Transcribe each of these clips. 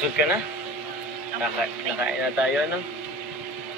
Busog ka na? Nakain na tayo, no?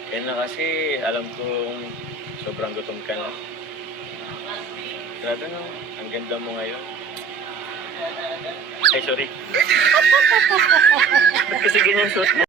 Kaya na kasi, alam kong sobrang gutom ka na. Grabe, no? Ang ganda mo ngayon. Ay, sorry. Ba't kasi ganyan suot mo?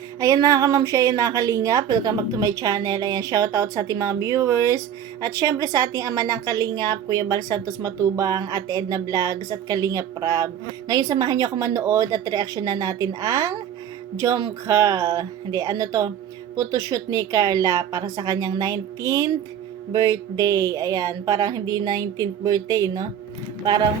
Ayan mga kamamsya, ayan mga kalingap, welcome back to my channel. Ayan, shoutout sa ating mga viewers. At syempre sa ating ama ng kalingap, Kuya Bal Santos Matubang, Ate Edna Vlogs, at Kalingap Rab. Ngayon samahan niyo ako manood at reaction na natin ang Jom Carl. Hindi, ano to? Photoshoot ni Carla para sa kanyang 19th birthday. Ayan, parang hindi 19th birthday, no? Parang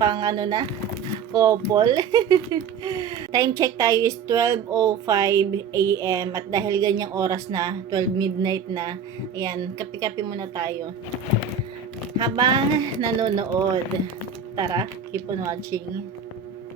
pang ano na? Couple. Time check tayo is 12:05 AM at dahil ganyang oras na, 12 midnight na, ayan, kape-kape muna tayo. Habang nanonood. Tara, keep on watching.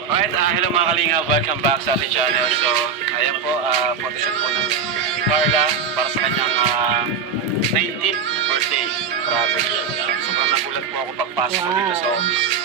Alright, hello mga kalingap, welcome back sa ating channel. So, ayan po, photoshoot po ng Carla para sa kanyang 19th birthday. Grabe. Sobrang nagulat po ako pagpasok ko dito sa office.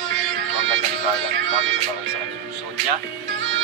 Ang ganda ni Carla, grabe na parang sa kanyang suot niya.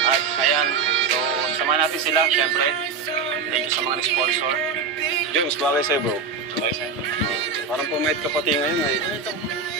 At ayan, so samahan natin sila, syempre. Thank you sa mga nag-sponsor. James, bagay sa'yo, bro. Okay, sir. Parang pumayat ka pati ngayon, ay.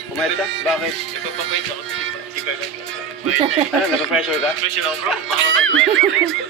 Pumayat ka? Bakit? Ipapapait ako si Carla. Ano, nag-pressure ka? Pressure ako, bro. Baka mapag-iwan.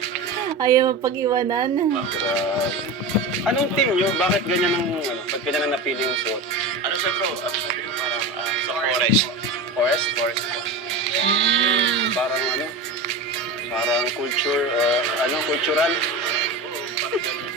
Ayaw mapag-iwanan. Grabe. Anong team nyo? Bakit ganyan ang, ba't ganyan ang napili yung suot? Ano siya, bro? Ano sabi ko, parang sa forest. Forest? Forest po. Parang ano? Parang culture, cultural. Oo, parang gano'n.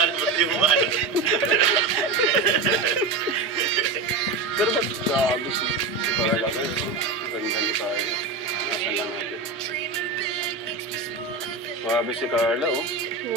Ano ba yung mga ano? Pero ba't grabe si Carla ka? Ganda ni Carla. Nasaan lang natin? Grabe si Carla, oh.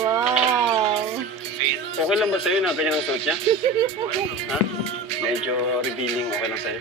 Wow. Faith. Okay lang ba sa'yo na ganyan ang suot niya? Ha? Medyo revealing, okay lang sa'yo?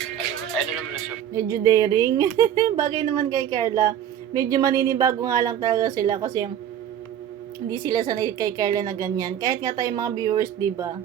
Ano naman na siya? Medyo daring. Bagay naman kay Carla. Medyo maninibago nga lang talaga sila kasi hindi sila sanay kay Carla na ganyan. Kahit nga tayo mga viewers, di ba?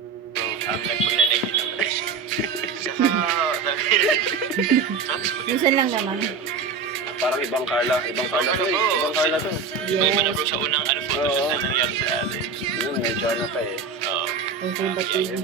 Nagpag-nanay din naman na siya. Saka, Minsan lang naman. Parang ibang Carla to, eh. Ibang Carla to. iba na Yes. bro sa unang photoshoot na nangyari sa atin. Yun, medyo ano pa eh. Oo. Okay, batin.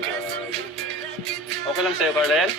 Okay lang sa'yo, Carla yan?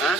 Ha?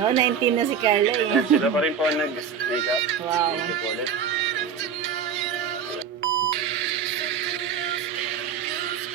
No, 19 na si Carla eh. Sila pa rin po ang nag-makeup. Wow. Thank you po ulit.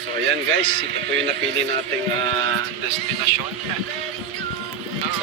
So ayan guys, ito po yung napili nating destinasyon.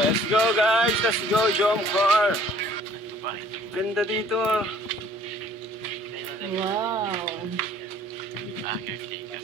Let's go guys, let's go Jom Car. Ganda dito ah. Wow. Caretaker.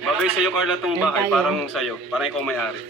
Bagay sa'yo Carla tong bahay, Tayo. parang sa'yo, parang ikaw may-ari.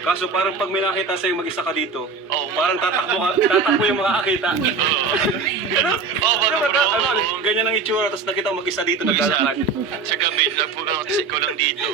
Kaso parang pag may nakita sa'yo mag-isa ka dito, Oo. parang tatakbo yung makakakita. Oo, Ano bro. ba ganyan ang itsura, tapos nakita mo mag-isa dito, naglalakad. Sa gabi, nagpugang ako, tapos ikaw lang dito.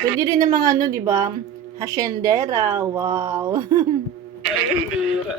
Pwede rin namang ano, di ba? Haciendera. Wow.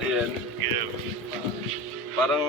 Ayan. Parang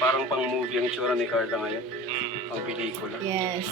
parang pang movie ang itsura ni Carla ngayon. Ang pelikula. Yes.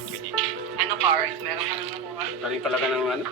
Ano car? Meron ka nang nakuha? Galing talaga ng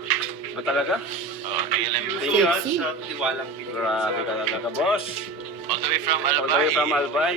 ba talaga? Oo, kaya lang. Thank you Sexy. sa tiwalang grabe ka talaga, boss. All the way from All the way Albay. from Albay.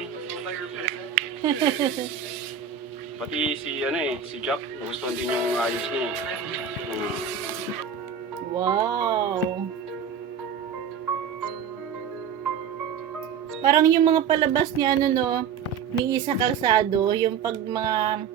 Pati si Jack, gusto din yung ayos niya. Wow. Parang yung mga palabas ni ni Isa Calzado, yung pag mga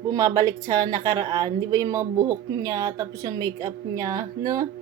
bumabalik sa nakaraan, di ba yung mga buhok niya, tapos yung makeup niya, no?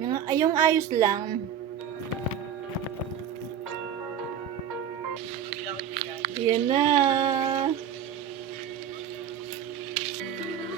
Yung ayos lang. Yan na.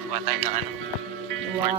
Kuha tayo ng ano? Wow.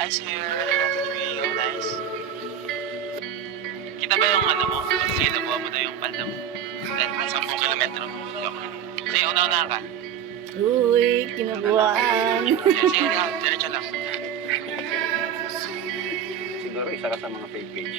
Hi sir, oh nice. Kita ba yung ano mo? Sige, nabuha mo na yung panda mo. Then, 10 kilometro. Sige, una-una ka. Uy, kinubuhaan. Sige, diretso lang. Siguro isa ka sa mga fake page.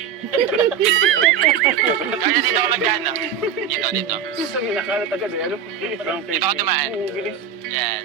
Kaya dito ako magkano? Dito. Sa minakalat agad eh, ano? Parang fake Dito ako dumaan. Oo, bilis. Yan.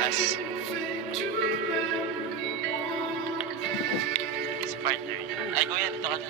Tapos, si partner niya. Ay, kuya, dito ka na.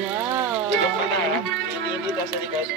Wow. Hindi daw sa likod.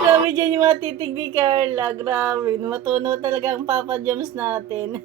Grabe dyan yung mga titig ni Carla. Grabe. Matunaw talaga ang Papa Joms natin.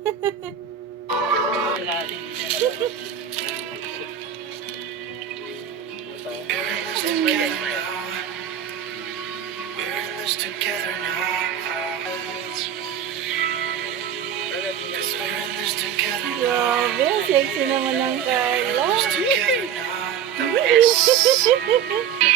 Grabe. Sexy naman ng Carla.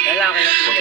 Lalaki na po.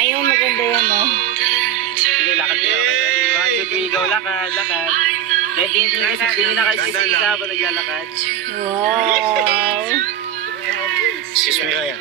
Ayun, maganda yan, oh. Sige, lakad kayo. One, two, three, go. Lakad, lakad. Then, tingin na kayo sa isa ba naglalakad? Wow. Excuse me, Raya.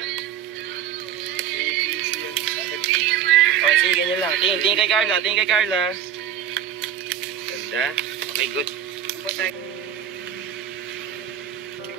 Okay, sige, ganyan lang. Tingin kay Carla, tingin kay Carla. Ganda. Okay, good.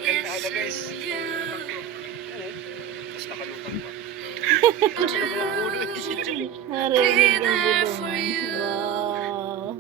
Ganda ada, guys. Tapos nakalutang pa. Narinig yung bulungan. Wow.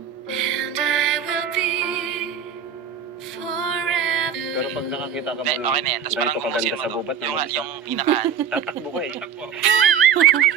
Pero pag nakakita ka Hindi, okay na yan. Tapos parang kumusin mo sa to. gubat Yung pinakaan. tatakbo ka eh.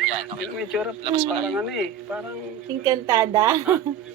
Yan, okay. Yung itsura, Labas mo na parang yun. ano eh. Parang Encantada.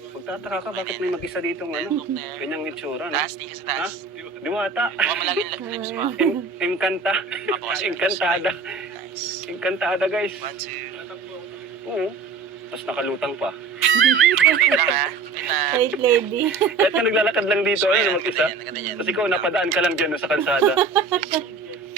magtataka ka bakit may mag-isa dito ng ano. Look there. Ganyang itsura. No? Taas, tingin sa taas. Diwata. Baka malaging lips mo. Encanta. Tapos, Encantada. Nice. Encantada, guys. 1, 2. Oo. Tapos nakalutang pa. Wait lang ha. Wait na. Wait, lady. Kahit ka naglalakad lang dito, So, ayun, ayan, mag-isa. maganda yan. Tapos ikaw, napadaan ka lang dyan no, sa kalsada.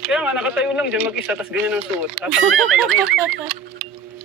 Kaya nga, nakatayo lang dyan mag-isa, tapos ganyan ang suot. Tatakbo ka talaga.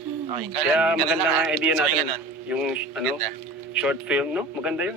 Okay, Kaya maganda nga ang idea So, natin. ganun. Yung, ano, Ganda. short film, no? Maganda yun.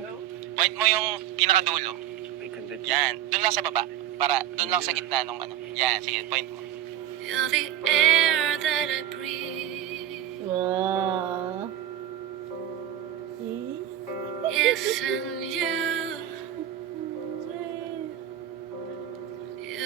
Point mo yung pinakadulo. Ay, ganda dyan. Yan. Doon lang sa baba. Para doon lang sa gitna nung ano. Yan, sige, point mo. You're the air that I breathe. Wow. If and you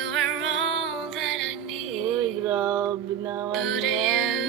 are all that I need. Uy, grabe naman yan.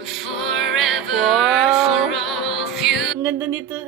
Forever, Wow. for all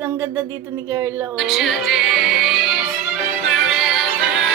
Ang ganda dito ni Carla, oh. future days. Wherever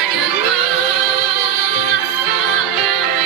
you go, I'll follow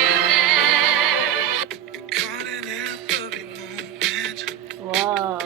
you there. Wow.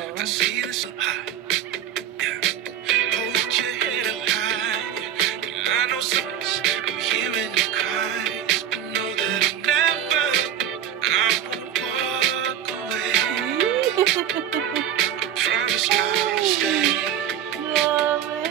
Grabe.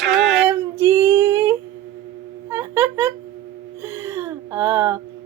OMG!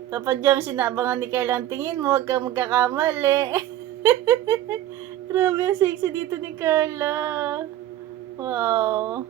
Papa Jam, sinabangan ni Carla ang tingin mo, huwag kang magkakamali. Grabe ang sexy dito ni Carla. Wow.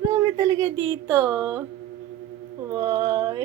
Grabe talaga dito. Wow.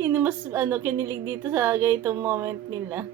Sino mas kinilig dito sa ganitong moment nila?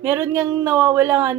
Meron ngang nawawalang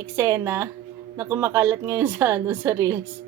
eksena na kumakalat ngayon sa reels.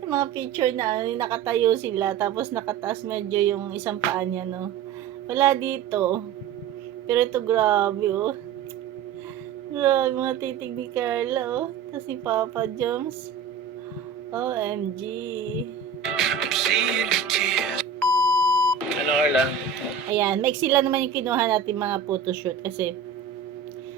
Yung mga picture na nakatayo sila tapos nakataas medyo yung isang paa niya, no. Wala dito. Pero ito grabe, oh. Grabe mga titig ni Carla, oh. Tapos si Papa Joms. OMG. Ano, Carla? Ayan, maiksi lang naman yung kinuha natin mga photoshoot kasi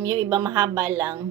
yung iba mahaba lang.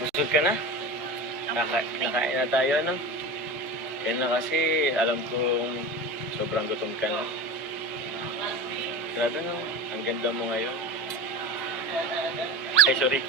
Busog ka na? Nakain na tayo, no? Kaya na kasi, alam kong sobrang gutom ka na. Grabe no, ang ganda mo ngayon. Ay, sorry.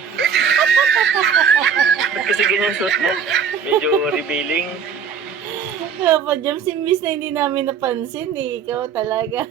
Ba't kasi ganyan suot mo? Medyo revealing. Papa James, imbis na hindi namin napansin eh. Ikaw talaga.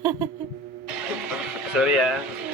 Sorry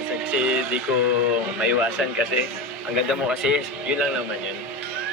kasi di ko maiwasan kasi ang ganda mo kasi, yun lang naman yun.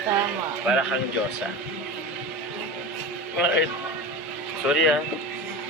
Tama. Para kang Diyosa. Bakit? Sorry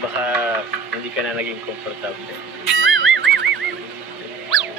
baka hindi ka na naging komportable.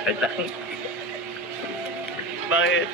Wait lang. Bakit?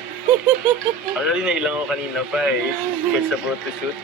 Actually, nailang ako kanina pa Kahit sa photoshoot.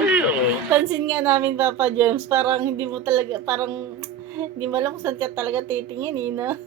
Ayoko. Pansin nga namin, Papa James, parang hindi mo talaga, parang hindi mo alam kung saan ka talaga titingin eh, no?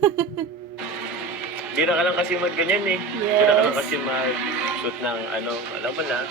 Bira ka lang kasi magganyan Yes. Bira ka lang kasi mag-shoot ng alam mo na,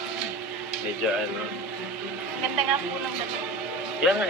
medyo Ganda nga po ng dating. Kaya nga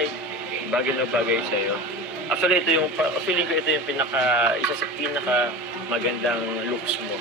bagay na bagay sa'yo. Actually, feeling ko ito yung isa sa pinaka magandang looks mo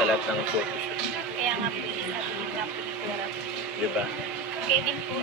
sa lahat ng photoshoot. Kaya nga po yung sabi nga po ni Kuya Rab. Diba? Kaya din po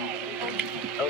Oh.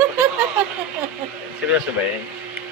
Seryoso ba yan?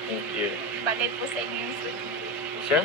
Thank you. bagay po sa inyo yung suit. Siya?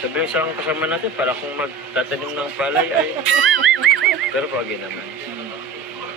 Sabi sa kasama natin, para kung magtatanim ng palay ay... Pero bagay naman.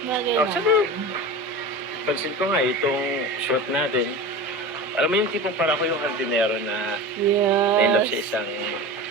Bagay Actually, naman. pansin ko nga itong shot natin. Alam mo yung tipong para ko yung hardinero na nilap sa Yes. isang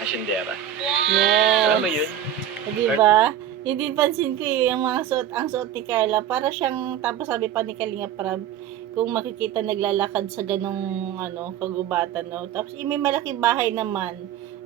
hasyendera. Yes. Alam mo yun? Diba? Yung din pansin ko yung mga ang suot ni Carla, para siyang, tapos sabi pa ni Kalinga Prab, kung makikita naglalakad sa ganong kagubatan, no? Tapos may malaki bahay naman,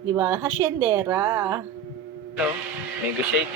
di ba? Haciendera. No? Mango shake,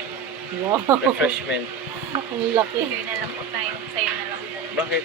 Wow. refreshment. Ang laki. Sa'yo na lang po tayo. Sa'yo na lang po. Bakit?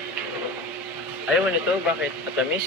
Ayaw mo nito? Bakit? Matamis?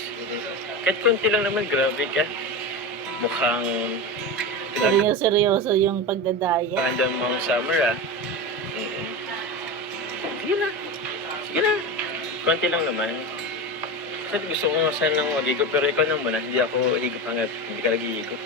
Kahit konti lang naman, grabe ka. Mukhang Seryoso yung pagdadaya. Pagandang mong summer Sige na. Sige na. Konti lang naman. Kasi gusto ko nga sanang mag-higop, pero ikaw na muna. Hindi ako higop hanggat hindi ka nag-higop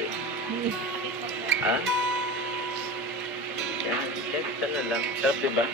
Ha? Yan. Ito na lang. Sarap, diba?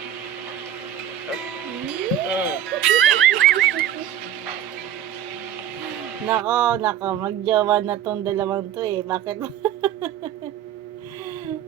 Nako, magjowa na tong dalawang to eh. Bakit?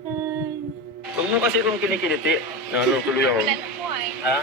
Ay. Huwag mo kasi kung kinikiliti. Tuloy ako. Wala na po Ha?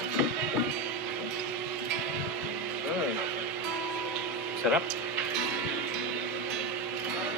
Sarap.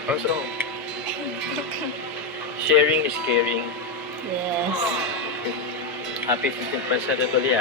Also, sharing is caring. Yes. Happy 15th anniversary tuloy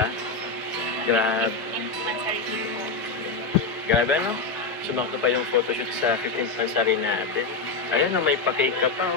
Grabe. Grabe Sumakto pa yung photoshoot sa 15th anniversary natin. Ayan may pa-cake ka pa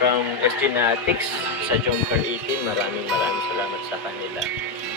From SG Natics sa Jomcar 18. Maraming salamat sa kanila.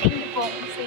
Thank you po. Kasi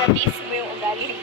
natiis mo yung ugali.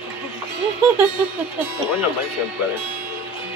Oo naman, siyempre.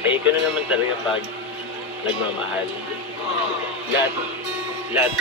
Eh, ikaw na naman talaga pag nagmamahal. Lahat,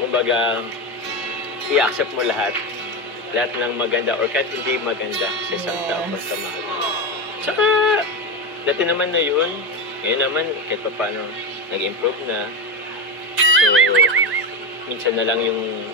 kumbaga, i-accept mo lahat ng maganda or kahit hindi maganda sa isang tao basta mahal. Saka, dati naman na yun, ngayon naman, kahit pa paano, nag-improve na. So, minsan na lang yung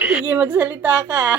Sige, magsalita ka.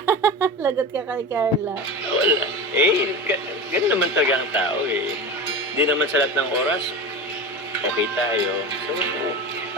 Lagot ka kay Carla. Wala. Ganun naman talaga ang tao Hindi naman sa lahat ng oras, okay tayo. So,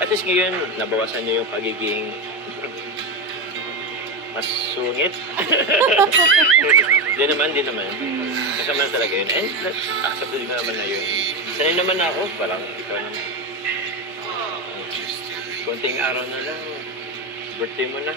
at least ngayon, nabawasan niyo yung pagiging mas sungit. Di naman. Kasama na talaga yun. And accept din naman na yun. Sanay naman ako, parang ikaw naman. Konting araw na lang, birthday mo na.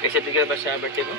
Excited ka ba sa birthday mo?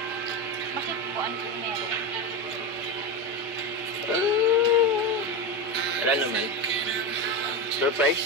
Bakit po? Ano po meron? Wala naman. Surprise?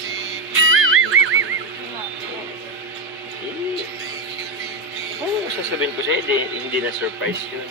Sasabihin ko sa'yo, hindi na surprise yun.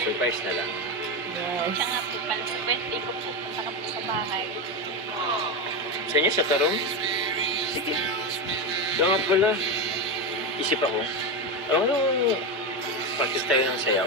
Surprise na lang. Yes. Siya nga po pala sa birthday ko po. Punta ka po sa bahay. Sa inyo, sa tarong? Sige. Siya nga pala. Isip ako. Practice tayo ng sayaw.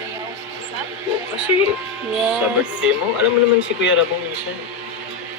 Sayaw sa Kasi sa Yes. birthday mo, alam mo naman si Kuya Rabong minsan.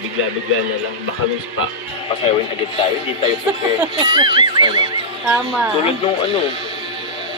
bigla-bigla na lang. Baka mas pasayawin agad tayo. Hindi tayo prepare. Ano? Tama. Tulad nung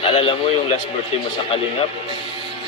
naalala mo yung last birthday mo sa Kalingap?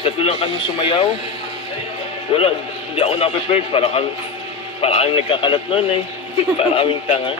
Tatlo lang kami sumayaw. Wala, hindi ako na-prepared. Para kami nagkakalat nun eh. Para kaming tanga.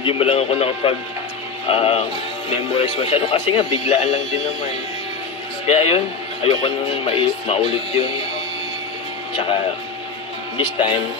Hindi mo lang ako memorize masyado. Kasi nga, biglaan lang din naman. Kaya yun, ayoko nang maulit yun. Tsaka, this time,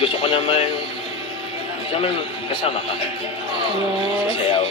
gusto ko naman kasama ka sa Yes. sayaw.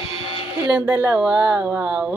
Silang dalawa. Wow.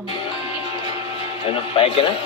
Ano, payag ka na?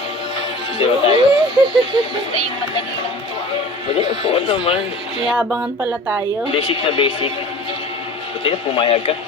Sasayaw tayo? Basta yung madali lang to. Pwede, oo naman. May abangan pala tayo. Basic na basic. Buti na, pumayag ka.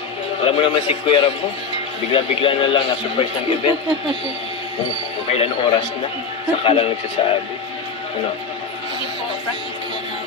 Alam mo naman si Kuya Rab mo, bigla-bigla na lang na-surprise ng event. Kung kailan oras na, saka lang nagsasabi. Ano? Sige po, practice po na.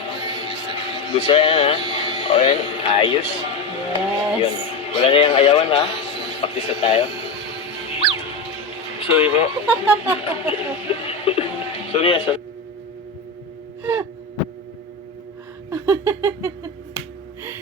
Gusto yan ha? O yan, ayos. Yun. Yes. Wala na yung ayawan ha? Practice na tayo. Sorry po. Sorry.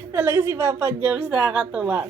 Talaga si Papa Joms nakakatuwa.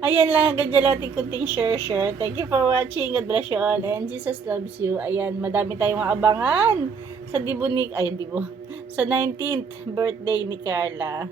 Ayan lang, ganyan lang ating kunting share. Thank you for watching. God bless you all. And Jesus loves you. Ayan, madami tayong abangan sa sa 19th birthday ni Carla.